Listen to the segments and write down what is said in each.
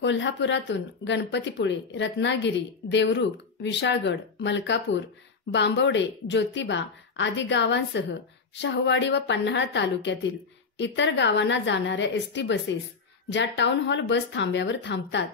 कोल्हापुरातून गणपतीपुळे, रत्नागिरी, देवरुख, विशाळगड, मलकापूर, बांबवडे, ज्योतिबा आदी गावांसह शाहूवाडी व पन्हाळा तालुक्यातील इतर गावांना जाणाऱ्या एसटी बसेस ज्या टाउन हॉल बस थांब्यावर थांबतात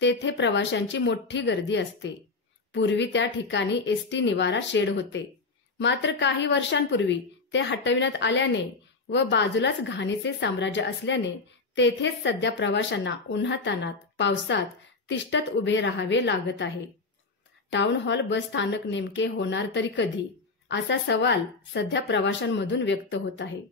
तेथे प्रवाशांची मोठी गर्दी असते. पूर्वी त्या ठिकाणी एसटी निवारा शेड होते. मात्र काही वर्षांपूर्वी ते हटविण्यात आल्याने व बाजूलाच घाणीचे साम्राज्य असल्याने तेथेच सध्या प्रवाशांना उन्हातान्हात पावसात तिष्ठत उभे राहावे लागत आहे. टाउन हॉल बस स्थानक नेमके होणार तरी कधी, असा सवाल सध्या प्रवाशांमधून व्यक्त होत आहे.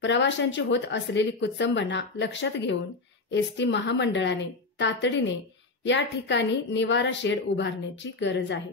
प्रवाशांची होत असलेली कुचंबना लक्षात घेऊन एसटी महामंडळाने तातडीने या ठिकाणी निवारा शेड उभारण्याची गरज आहे.